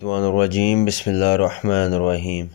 मिनश्शैतानिर्रजीम बिस्मिल्लाहिर्रहमानिर्रहीम।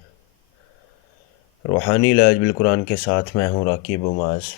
रूहानी इलाज बिलकुरान के साथ मैं हूँ राकिब उमास।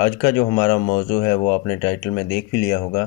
आज का जो हमारा मौजू है वो आपने टाइटल में देख भी लिया होगा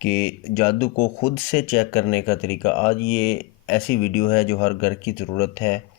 कि जादू को ख़ुद से चेक करने का तरीका। आज ये ऐसी वीडियो है जो हर घर की ज़रूरत है,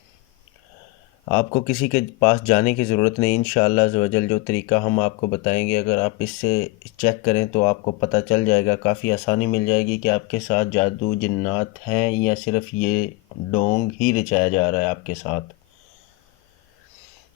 आपको किसी के पास जाने की ज़रूरत नहीं। इंशाअल्लाह अज़्ज़वजल जो तरीका हम आपको बताएंगे, अगर आप इससे चेक करें तो आपको पता चल जाएगा, काफ़ी आसानी मिल जाएगी कि आपके साथ जादू जिन्नात हैं या सिर्फ ये डोंग ही रचाया जा रहा है आपके साथ।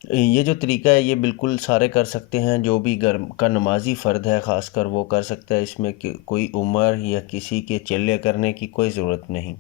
ये जो तरीका है ये बिल्कुल सारे कर सकते हैं, जो भी घर का नमाजी फ़र्द है ख़ासकर वो कर सकता है। इसमें कोई उम्र या किसी के चेले करने की कोई ज़रूरत नहीं।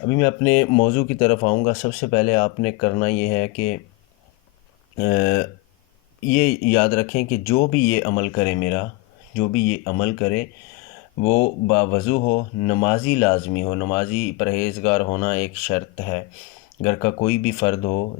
अभी मैं अपने मौजू की तरफ आऊँगा। सबसे पहले आपने करना ये है कि ये याद रखें कि जो भी ये अमल करे वो बावज़ू हो, नमाजी लाजमी हो। नमाजी परहेज़गार होना एक शर्त है। घर का कोई भी फ़र्द हो,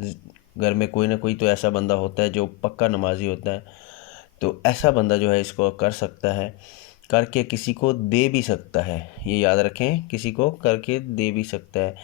घर में कोई ना कोई तो ऐसा बंदा होता है जो पक्का नमाजी होता है, तो ऐसा बंदा जो है इसको कर सकता है, करके किसी को दे भी सकता है। ये याद रखें, किसी को करके दे भी सकता है।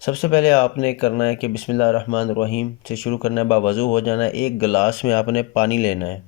सबसे पहले आपने करना है कि बिस्मिल्लाहिर्रहमानिर्रहीम से शुरू करना है, बावज़ू हो जाना है। एक गिलास में आपने पानी लेना है।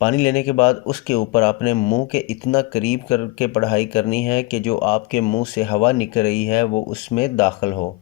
पानी लेने के बाद उसके ऊपर आपने मुंह के इतना करीब करके पढ़ाई करनी है कि जो आपके मुंह से हवा निकल रही है वो उसमें दाखिल हो।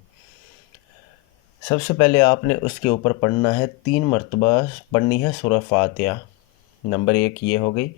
सबसे पहले आपने उसके ऊपर पढ़ना है, 3 मरतबा पढ़नी है सूरह फातिहा। नंबर 1 ये हो गई।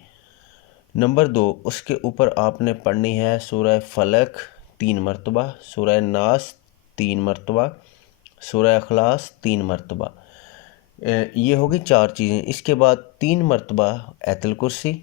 नंबर 2 उसके ऊपर आपने पढ़नी है सूरह फलक 3 मरतबा, सूरह नास 3 मरतबा, सूरह इखलास 3 मरतबा। ये होगी 4 चीज़ें। इसके बाद 3 मरतबा आयतुल कुर्सी।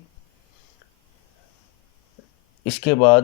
इसके बाद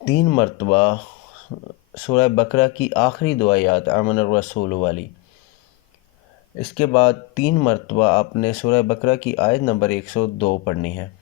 3 मरतबा सूरह बकरा की आखिरी दुआयात आमन रसूल वाली। इसके बाद 3 मरतबा आपने सूरह बकरा की आयत नंबर 102 पढ़नी है,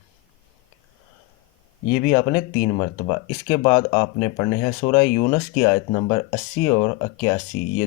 ये भी आपने 3 मरतबा। इसके बाद आपने पढ़ने हैं सूरह यूनुस की आयत नंबर 80 और 81। ये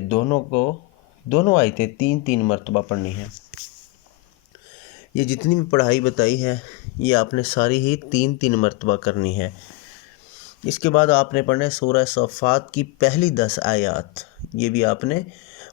दोनों आयतें 3-3 मरतबा पढ़नी है। ये जितनी भी पढ़ाई बताई है ये आपने सारी ही 3-3 मरतबा करनी है। इसके बाद आपने पढ़ना है सूरह सफ़ात की पहली 10 आयत। ये भी आपने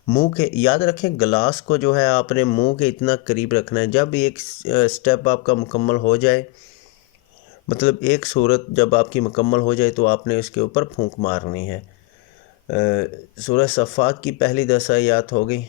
मुंह के, याद रखें गिलास को जो है आपने मुंह के इतना करीब रखना है। जब एक स्टेप आपका मुकम्मल हो जाए, मतलब एक सूरत जब आपकी मुकम्मल हो जाए तो आपने इसके ऊपर फूंक मारनी है। सूरह सफ़ात की पहली 10 आयत हो गई।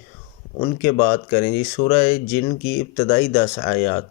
उनके बाद करें जी सूरह जिन की इब्तदाई 10 आयत,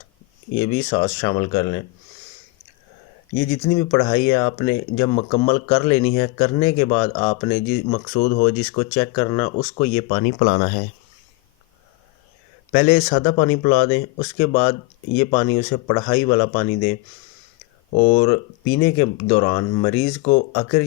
ये भी साथ शामिल कर लें। ये जितनी भी पढ़ाई है आपने जब मुकम्मल कर लेनी है। करने के बाद आपने मकसूद हो जिसको चेक करना उसको ये पानी पिलाना है। पहले सादा पानी पिला दें, उसके बाद ये पानी उसे पढ़ाई वाला पानी दें। और पीने के दौरान मरीज़ को अगर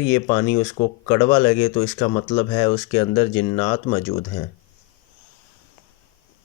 ये पानी उसको कड़वा लगे तो इसका मतलब है उसके अंदर जिन्नात मौजूद हैं।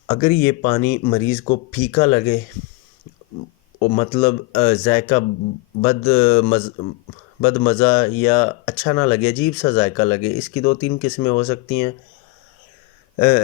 अगर ये पानी मरीज़ को फीका लगे, मतलब जायका बदमज़ा या अच्छा ना लगे, अजीब सा जायका लगे, इसकी 2-3 किस्में हो सकती हैं।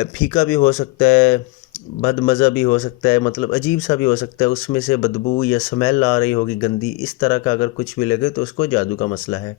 फीका भी हो सकता है, बदमज़ा भी हो सकता है, मतलब अजीब सा भी हो सकता है, उसमें से बदबू या स्मेल आ रही होगी गंदी। इस तरह का अगर कुछ भी लगे तो उसको जादू का मसला है।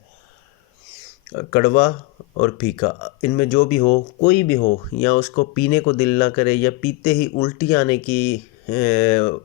कड़वा और फीका, इनमें जो भी हो, कोई भी हो, या उसको पीने को दिल ना करे, या पीते ही उल्टी आने की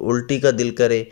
उल्टी का दिल करे,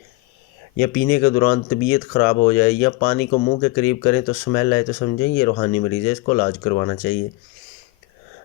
या पीने के दौरान तबीयत ख़राब हो जाए, या पानी को मुंह के करीब करें तो स्मेल आए, तो समझें ये रूहानी मरीज़ है, इसको इलाज करवाना चाहिए।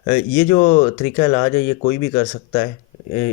ये जो तरीका इलाज है ये कोई भी कर सकता है,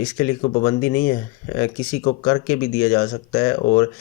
इसके लिए कोई पाबंदी नहीं है, किसी को करके भी दिया जा सकता है। और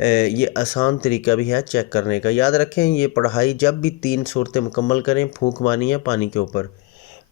ये आसान तरीका भी है चेक करने का। याद रखें ये पढ़ाई जब भी 3 सूरतें मुकम्मल करें, फूंक मारनी है पानी के ऊपर।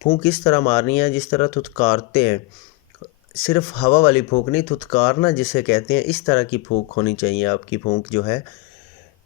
फूंक इस तरह मारनी है जिस तरह थुतकारते हैं, सिर्फ हवा वाली फूंक नहीं, थुतकारना जिसे कहते हैं, इस तरह की फूंक होनी चाहिए आपकी फूंक जो है।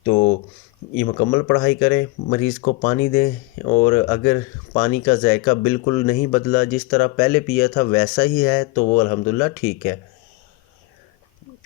तो ये मुकम्मल पढ़ाई करें, मरीज़ को पानी दें, और अगर पानी का जायका बिल्कुल नहीं बदला, जिस तरह पहले पिया था वैसा ही है, तो वो अल्हम्दुलिल्लाह ठीक है।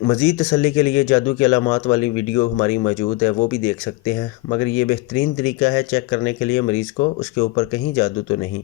मज़ीद तसल्ली के लिए जादू की अलामात वाली वीडियो हमारी मौजूद है, वो भी देख सकते हैं। मगर ये बेहतरीन तरीका है चेक करने के लिए मरीज़ को उसके ऊपर कहीं जादू तो नहीं।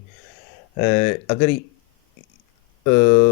अगर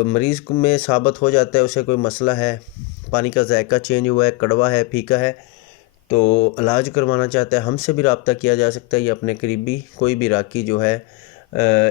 मरीज़ में साबित हो जाता है उसे कोई मसला है, पानी का जायका चेंज हुआ है, कड़वा है, फीका है, تو علاج کروانا چاہتا ہے ہم سے بھی رابطہ کیا جا سکتا ہے، یا اپنے قریبی کوئی بھی راکی جو ہے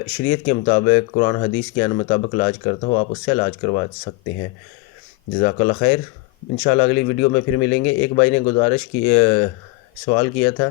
شریعت کے مطابق قرآن حدیث کے مطابق علاج کرتا ہو، آپ اس سے علاج کروا سکتے ہیں۔ جزاک اللہ خیر۔ انشاءاللہ اگلی ویڈیو میں پھر ملیں گے۔ ایک بھائی نے گزارش کی سوال کیا تھا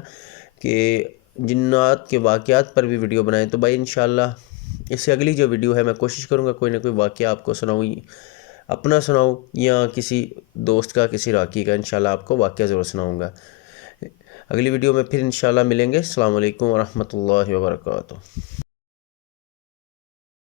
کہ جنات کے واقعات پر بھی ویڈیو بنائیں، تو بھائی انشاءاللہ اس سے اگلی جو ویڈیو ہے میں کوشش کروں گا کوئی نہ کوئی واقعہ آپ کو سناؤں، اپنا سناؤں یا کسی دوست کا، کسی راکی کا، انشاءاللہ آپ کو واقعہ ضرور سناؤں گا۔ اگلی ویڈیو میں پھر انشاءاللہ ملیں گے۔ السلام علیکم ورحمۃ اللہ وبرکاتہ۔